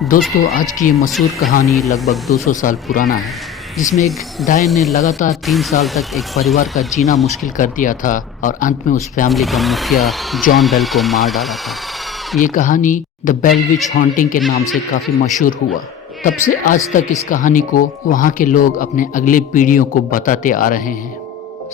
दोस्तों, आज की ये मशहूर कहानी लगभग 200 साल पुराना है, जिसमें एक डायन ने लगातार 3 साल तक एक परिवार का जीना मुश्किल कर दिया था और अंत में उस फैमिली का मुखिया जॉन बेल को मार डाला था। ये कहानी द बेल विच हॉन्टिंग के नाम से काफ़ी मशहूर हुआ। तब से आज तक इस कहानी को वहाँ के लोग अपने अगले पीढ़ियों को बताते आ रहे हैं।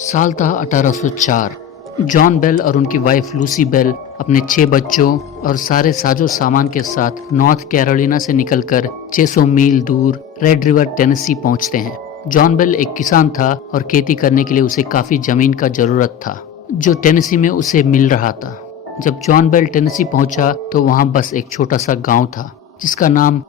साल था 1804। जॉन बेल और उनकी वाइफ लूसी बेल अपने 6 बच्चों और सारे साजो सामान के साथ नॉर्थ कैरोलिना से निकलकर 600 मील दूर रेड रिवर टेनेसी पहुंचते हैं। जॉन बेल एक किसान था और खेती करने के लिए उसे काफी जमीन का जरूरत था, जो टेनेसी में उसे मिल रहा था। जब जॉन बेल टेनेसी पहुंचा तो वहां बस एक छोटा सा गांव था जिसका नाम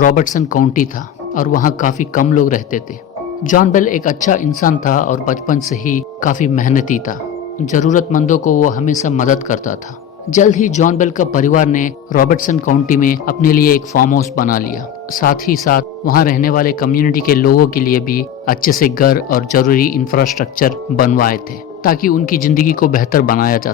रॉबर्टसन काउंटी था और वहां काफी कम लोग रहते थे। जॉन बेल एक अच्छा इंसान था और बचपन से ही काफी मेहनती था। जरूरतमंदों को वो हमेशा मदद करता था। जल्द ही जॉन बेल का परिवार ने रॉबर्टसन काउंटी में अपने लिए एक फार्म हाउस बना लिया। साथ ही साथ वहां रहने वाले कम्युनिटी के लोगों के लिए भी अच्छे से घर और जरूरी इंफ्रास्ट्रक्चर बनवाए थे ताकि उनकी जिंदगी को बेहतर बनाया जा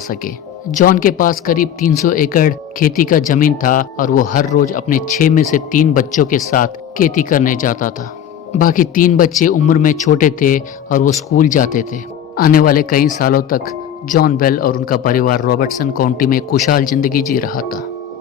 सके। जॉन के पास करीब 300 एकड़ खेती का जमीन था और वो हर रोज अपने 6 में से 3 बच्चों के साथ खेती करने जाता था। बाकी 3 बच्चे उम्र में छोटे थे और वो स्कूल जाते थे। आने वाले कई सालों तक जॉन बेल और उनका परिवार रॉबर्टसन काउंटी में खुशहाल जिंदगी जी रहा था।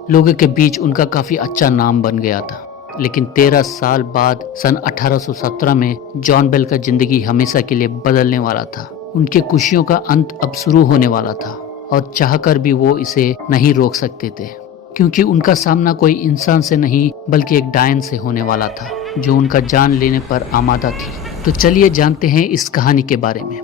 लोगों के बीच उनका काफी अच्छा नाम बन गया था। लेकिन 13 साल बाद सन 1817 में जॉन बेल का जिंदगी हमेशा के लिए बदलने वाला था। उनके खुशियों का अंत अब शुरू होने वाला था और चाहकर भी वो इसे नहीं रोक सकते थे, क्योंकि उनका सामना कोई इंसान से नहीं बल्कि एक डायन से होने वाला था जो उनका जान लेने पर आमादा थी। तो चलिए जानते हैं इस कहानी के बारे में।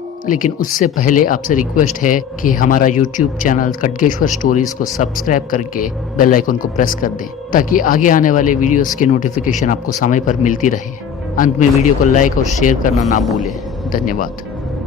लेकिन उससे पहले आपसे रिक्वेस्ट है कि हमारा YouTube चैनल खड्गेश्वर स्टोरीज को सब्सक्राइब करके बेल आइकन को प्रेस कर दें ताकि आगे आने वाले वीडियोस के नोटिफिकेशन आपको समय पर मिलती रहे। अंत में वीडियो को लाइक और शेयर करना ना भूलें। धन्यवाद।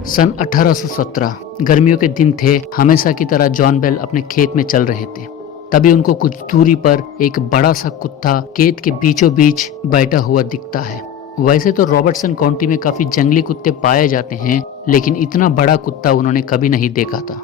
सन 1817 गर्मियों के दिन थे। हमेशा की तरह जॉन बेल अपने खेत में चल रहे थे। तभी उनको कुछ दूरी पर एक बड़ा सा कुत्ता खेत के बीचों बीच बैठा हुआ दिखता है। वैसे तो रॉबर्टसन काउंटी में काफी जंगली कुत्ते पाए जाते हैं, लेकिन इतना बड़ा कुत्ता उन्होंने कभी नहीं देखा था।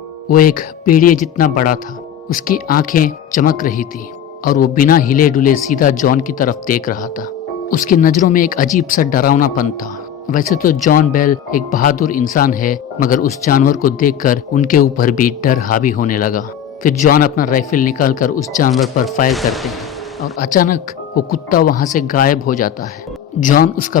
वो एक पेड़िए जितना बड़ा था। उसकी आंखें चमक रही थी और वो बिना हिले डुले सीधा जॉन की तरफ देख रहा था। उसकी नजरों में एक अजीब सा डरावनापन था। वैसे तो जॉन बेल एक बहादुर इंसान है, मगर उस जानवर को देखकर उनके ऊपर भी डर हावी होने लगा। फिर जॉन अपना राइफल निकालकर उस जानवर पर फायर करते हैं और अचानक वो कुत्ता वहां से गायब हो जाता है। जॉन उसका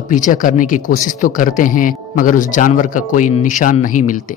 पीछा करने की कोशिश तो करते हैं, मगर उस जानवर का कोई निशान नहीं मिलते।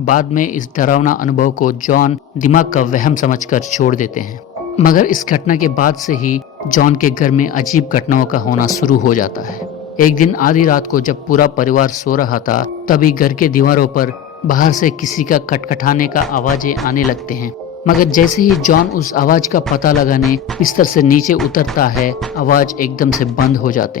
बाद में इस डरावना अनुभव को जॉन दिमाग का वहम समझकर छोड़ देते हैं। मगर इस घटना के बाद से ही जॉन के घर में अजीब घटनाओं का होना शुरू हो जाता है। एक दिन आधी रात को जब पूरा परिवार सो रहा था, तभी घर के दीवारों पर बाहर से किसी का खटखटाने का आवाजें आने लगते हैं। मगर जैसे ही जॉन उस आवाज का पता लगाने बिस्तर से नीचे उतरता है, आवाज एकदम से बंद हो जाते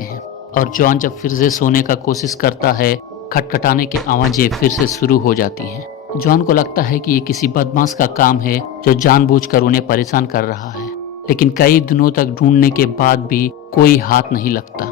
हैं और जॉन जब फिर से सोने का कोशिश करता है, खटखटाने की आवाजें फिर से शुरू हो जाती हैं। जॉन को लगता है कि ये किसी बदमाश का काम है जो जानबूझकर उन्हें परेशान कर रहा है, लेकिन कई दिनों तक ढूंढने के बाद भी कोई हाथ नहीं लगता।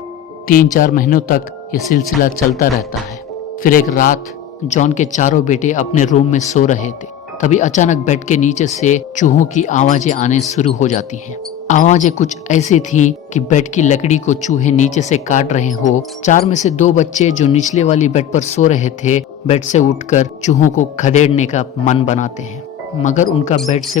3-4 महीनों तक ये सिलसिला चलता रहता है। फिर एक रात जॉन के चारों बेटे अपने रूम में सो रहे थे। तभी अचानक बेड के नीचे से चूहों की आवाजें आने शुरू हो जाती हैं। आवाजें कुछ ऐसी थी कि बेड की लकड़ी को चूहे नीचे से काट रहे हो। 4 में से 2 बच्चे जो निचले वाली बेड पर सो रहे थे, बेड से उठकर चूहों को खदेड़ने का मन बनाते हैं, मगर उनका बेड से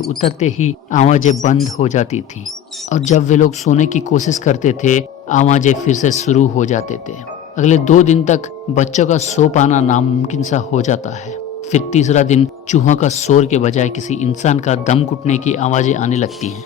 उतरते ही आवाजें बंद हो जाती थी और जब वे लोग सोने की कोशिश करते थे, आवाजें फिर से शुरू हो जाते थे। अगले 2 दिन तक बच्चों का सो पाना नामुमकिन सा हो जाता है। फिर तीसरा दिन चूहों का शोर के बजाय किसी इंसान का दम घुटने की आवाजें आने लगती हैं,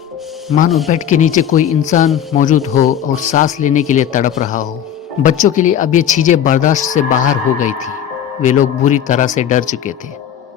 मानो बेड के नीचे कोई इंसान मौजूद हो और सांस लेने के लिए तड़प रहा हो। बच्चों के लिए अब ये चीजें बर्दाश्त से बाहर हो गई थी। वे लोग बुरी तरह से डर चुके थे।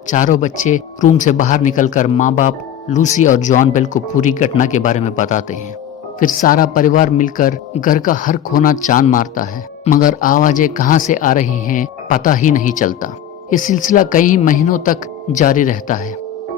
चारों बच्चे रूम से बाहर निकलकर माँ बाप लूसी और जॉन बेल को पूरी घटना के बारे में बताते हैं। फिर सारा परिवार मिलकर घर का हर कोना चांद मारता है, मगर आवाजें कहाँ से आ रही हैं पता ही नहीं चलता। ये सिलसिला कई महीनों तक जारी रहता है।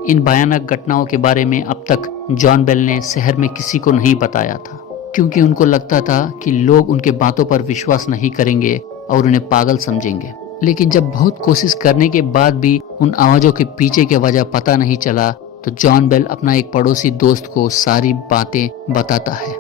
इन भयानक घटनाओं के बारे में अब तक जॉन बेल ने शहर में किसी को नहीं बताया था, क्योंकि उनको लगता था कि लोग उनके बातों पर विश्वास नहीं करेंगे और उन्हें पागल समझेंगे। लेकिन जब बहुत कोशिश करने के बाद भी उन आवाजों के पीछे की वजह पता नहीं चला, तो जॉन बेल अपना एक पड़ोसी दोस्त को सारी बातें बताता है।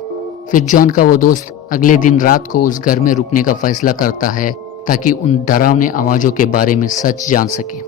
फिर जॉन का वो दोस्त अगले दिन रात को उस घर में रुकने का फैसला करता है ताकि उन डरावने आवाजों के बारे में सच जान सके।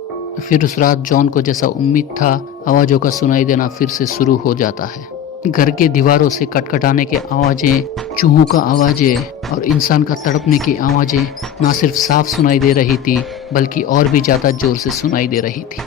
फिर उस रात जॉन को जैसा उम्मीद था आवाजों का सुनाई देना फिर से शुरू हो जाता है। घर के दीवारों से कटकटाने की आवाजें, चूहों का आवाजें और इंसान का तड़पने की आवाजें ना सिर्फ साफ सुनाई दे रही थी बल्कि और भी ज्यादा जोर से सुनाई दे रही थी,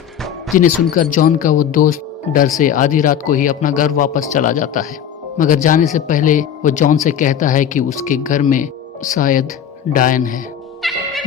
जिन्हें सुनकर जॉन का वो दोस्त डर से आधी रात को ही अपना घर वापस चला जाता है। मगर जाने से पहले वो जॉन से कहता है कि उसके घर में शायद डायन है।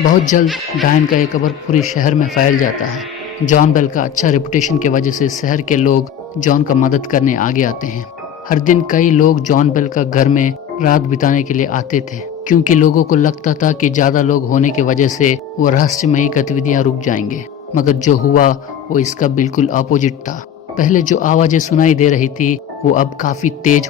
बहुत जल्द डायन का एक खबर पूरे शहर में फैल जाता है। जॉन बेल का अच्छा रेपुटेशन की वजह से शहर के लोग जॉन का मदद करने आगे आते हैं। हर दिन कई लोग जॉन बेल का घर में रात बिताने के लिए आते थे, क्योंकि लोगों को लगता था कि ज्यादा लोग होने की वजह से वो रहस्यमयी गतिविधियां रुक जाएंगे। मगर जो हुआ वो इसका बिल्कुल अपोजिट था। पहले जो आवाजें सुनाई दे रही थी वो अब काफी तेज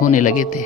होने लगे थे।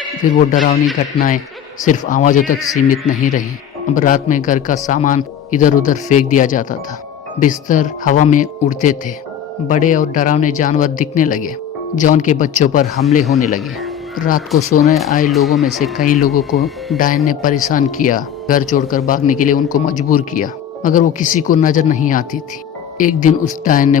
फिर वो डरावनी घटनाएं सिर्फ आवाजों तक सीमित नहीं रही। अब रात में घर का सामान इधर उधर फेंक दिया जाता था, बिस्तर हवा में उड़ते थे, बड़े और डरावने जानवर दिखने लगे, जॉन के बच्चों पर हमले होने लगे। रात को सोने आए लोगों में से कई लोगों को डायन ने परेशान किया, घर छोड़कर भागने के लिए उनको मजबूर किया, मगर वो किसी को नजर नहीं आती थी। एक दिन उस डायन ने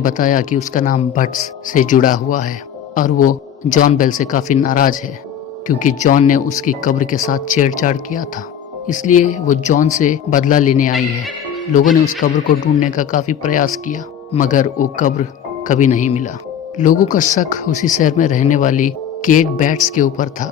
बताया कि उसका नाम बट्स से जुड़ा हुआ है और वो जॉन बेल से काफी नाराज है, क्योंकि जॉन ने उसकी कब्र के साथ छेड़छाड़ किया था, इसलिए वो जॉन से बदला लेने आई है। लोगों ने उस कब्र को ढूंढने का काफी प्रयास किया, मगर वो कब्र कभी नहीं मिला। लोगों का शक उसी शहर में रहने वाली केट बैट्स के ऊपर था।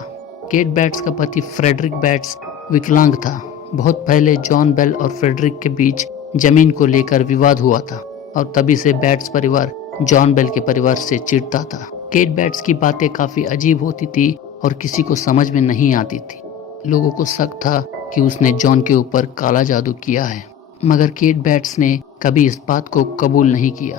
केट बैट्स का पति फ्रेडरिक बैट्स विकलांग था। बहुत पहले जॉन बेल और फ्रेडरिक के बीच जमीन को लेकर विवाद हुआ था और तभी से बैट्स परिवार जॉन बेल के परिवार से चिढ़ता था। केट बैट्स की बातें काफी अजीब होती थी और किसी को समझ में नहीं आती थी। लोगों को शक था कि उसने जॉन के ऊपर काला जादू किया है, मगर केट बैट्स ने कभी इस बात को कबूल नहीं किया।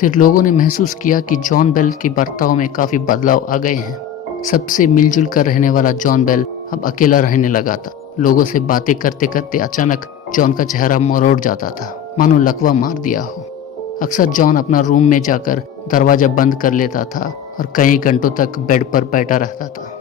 फिर लोगों ने महसूस किया कि जॉन बेल के बर्ताव में काफी बदलाव आ गए हैं। सबसे मिलजुल कर रहने वाला जॉन बेल अब अकेला रहने लगा था। लोगों से बातें करते करते अचानक जॉन का चेहरा मरोड़ जाता था, मानो लकवा मार दिया हो। अक्सर जॉन अपना रूम में जाकर दरवाजा बंद कर लेता था और कई घंटों तक बेड पर बैठा रहता था।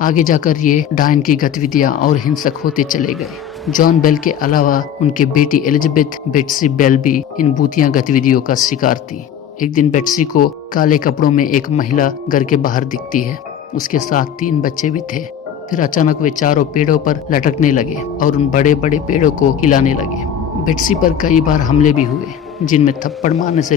आगे जाकर ये डायन की गतिविधियां और हिंसक होते चले गए। जॉन बेल के अलावा उनकी बेटी एलिजाबेथ बेट्सी बेल भी इन भूतिया गतिविधियों का शिकार थी। एक दिन बेट्सी को काले कपड़ों में एक महिला घर के बाहर दिखती है। उसके साथ 3 बच्चे भी थे। फिर अचानक वे चारों पेड़ों पर लटकने लगे और उन बड़े बड़े पेड़ों को हिलाने लगे। बेट्सी पर कई बार हमले भी हुए, जिनमें थप्पड़ मारने से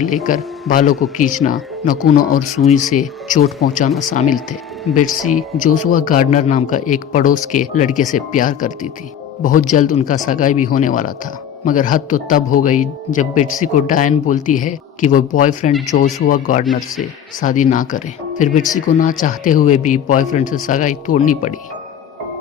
लेकर बालों को खींचना, नखूनों और सुई से चोट पहुंचाना शामिल थे। बेट्सी जोशुआ गार्डनर नाम का एक पड़ोस के लड़के से प्यार करती थी। बहुत जल्द उनका सगाई भी होने वाला था, मगर हद तो तब हो गई जब बेट्सी को डायन बोलती है कि वो बॉयफ्रेंड जोशुआ गार्डनर से शादी ना करे। फिर बेट्सी को ना चाहते हुए भी बॉयफ्रेंड से सगाई तोड़नी पड़ी।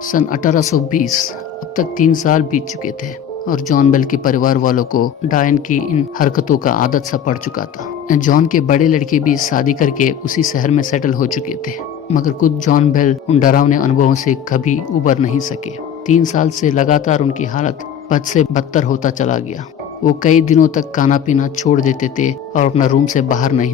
सन 1820, अब तक 3 साल बीत चुके थे और जॉन बेल के परिवार वालों को डायन की इन हरकतों का आदत सा पड़ चुका था। जॉन के बड़े लड़के भी शादी करके उसी शहर में सेटल हो चुके थे, मगर खुद जॉन बेल उन डरावने अनुभवों से कभी उबर नहीं सके। 3 साल से लगातार उनकी हालत बद से बदतर होता चला गया। वो कई दिनों तक खाना पीना छोड़ देते थे और अपना रूम से बाहर नहीं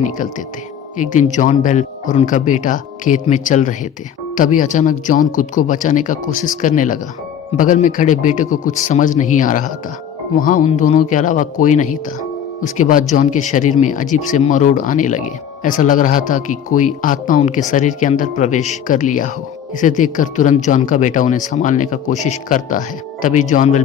निकलते थे। एक दिन जॉन बेल और उनका बेटा खेत में चल रहे थे। तभी अचानक जॉन खुद को बचाने का कोशिश करने लगा। बगल में खड़े बेटे को कुछ समझ नहीं आ रहा था। वहाँ उन दोनों के अलावा कोई नहीं था। उसके बाद जॉन के शरीर में अजीब से मरोड़ आने लगे। ऐसा लग रहा था कि कोई आत्मा उनके शरीर के अंदर प्रवेश कर लिया हो। इसे देखकर तुरंत जॉन का बेटा उन्हें संभालने का कोशिश करता है। तभी जॉन बेल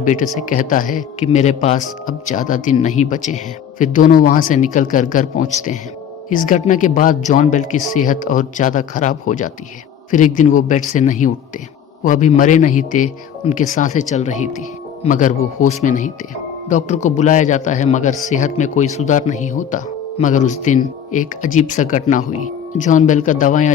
बेटे से कहता है कि मेरे पास अब ज्यादा दिन नहीं बचे हैं। फिर दोनों वहाँ से निकलकर घर पहुँचते हैं। इस घटना के बाद जॉन बेल की सेहत और ज्यादा खराब हो जाती है। फिर एक दिन वो बेड से नहीं उठते। वो अभी मरे नहीं थे, उनके सांसें चल रही थी, मगर वो होश में नहीं थे। डॉक्टर को बुलाया जाता है, मगर सेहत में कोई सुधार नहीं होता। मगर उस दिन एक अजीब सा घटना हुई। जॉन बेल का दवाइयाँ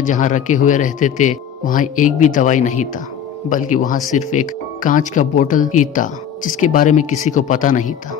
जहाँ रखे हुए रहते थे वहाँ एक भी दवाई नहीं था, बल्कि वहाँ सिर्फ एक कांच का बोतल ही था, जिसके बारे में किसी को पता नहीं था।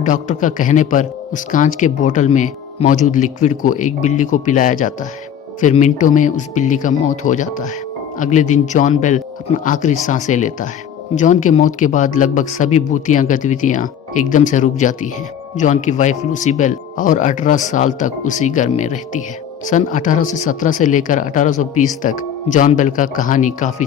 डॉक्टर का कहने पर उस कांच के बोतल में मौजूद लिक्विड को एक बिल्ली को पिलाया जाता है। फिर मिनटों में उस बिल्ली का मौत हो जाता है। अगले दिन जॉन बेल अपना आखिरी सांसें लेता है। जॉन के मौत के बाद लगभग सभी भूतिया गतिविधियां एकदम से रुक जाती हैं। जॉन की वाइफ लूसी बेल और 18 साल तक उसी घर में रहती है। सन 1817 से लेकर 1820 तक जॉन बेल का कहानी काफी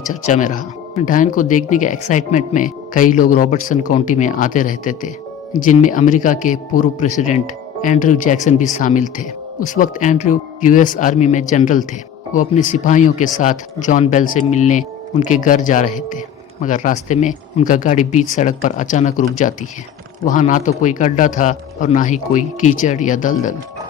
चर्चा में रहा। डायन को देखने के एक्साइटमेंट में कई लोग रॉबर्टसन काउंटी में आते रहते थे, जिनमें अमेरिका के पूर्व प्रेसिडेंट एंड्रयू जैक्सन भी शामिल थे। उस वक्त एंड्रयू यूएस आर्मी में जनरल थे। वो अपने सिपाहियों के साथ जॉन बेल से मिलने उनके घर जा रहे थे, मगर रास्ते में उनका गाड़ी बीच सड़क पर अचानक रुक जाती है। वहाँ ना तो कोई गड्ढा था और ना ही कोई कीचड़ या दलदल।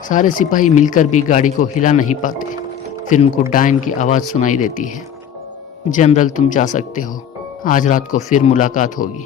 सारे सिपाही मिलकर भी गाड़ी को हिला नहीं पाते। फिर उनको डायन की आवाज़ सुनाई देती है, जनरल तुम जा सकते हो, आज रात को फिर मुलाकात होगी।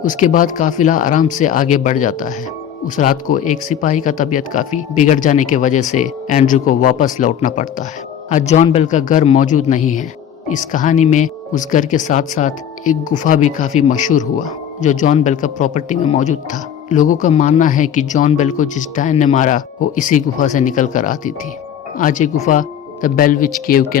उसके बाद काफिला आराम से आगे बढ़ जाता है। उस रात को एक सिपाही का तबीयत काफी बिगड़ जाने की वजह से एंड्रयू को वापस लौटना पड़ता है। आज जॉन बेल का घर मौजूद नहीं है। इस कहानी में उस घर के साथ साथ एक गुफा भी काफी मशहूर हुआ, जो जॉन बेल का प्रॉपर्टी में मौजूद था। लोगों का मानना है कि जॉन बेल को जिस डायन ने मारा वो इसी गुफा से निकल कर आती थी। आज ये गुफा द बेलविच केव के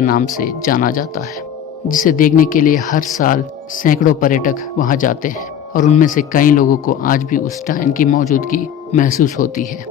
नाम से जाना जाता है, जिसे देखने के लिए हर साल सैकड़ों पर्यटक वहां जाते हैं और उनमें से कई लोगों को आज भी उस डायन की मौजूदगी महसूस होती है।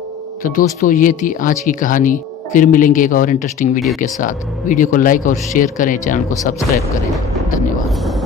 तो दोस्तों, ये थी आज की कहानी। फिर मिलेंगे एक और इंटरेस्टिंग वीडियो के साथ। वीडियो को लाइक और शेयर करें, चैनल को सब्सक्राइब करें। धन्यवाद।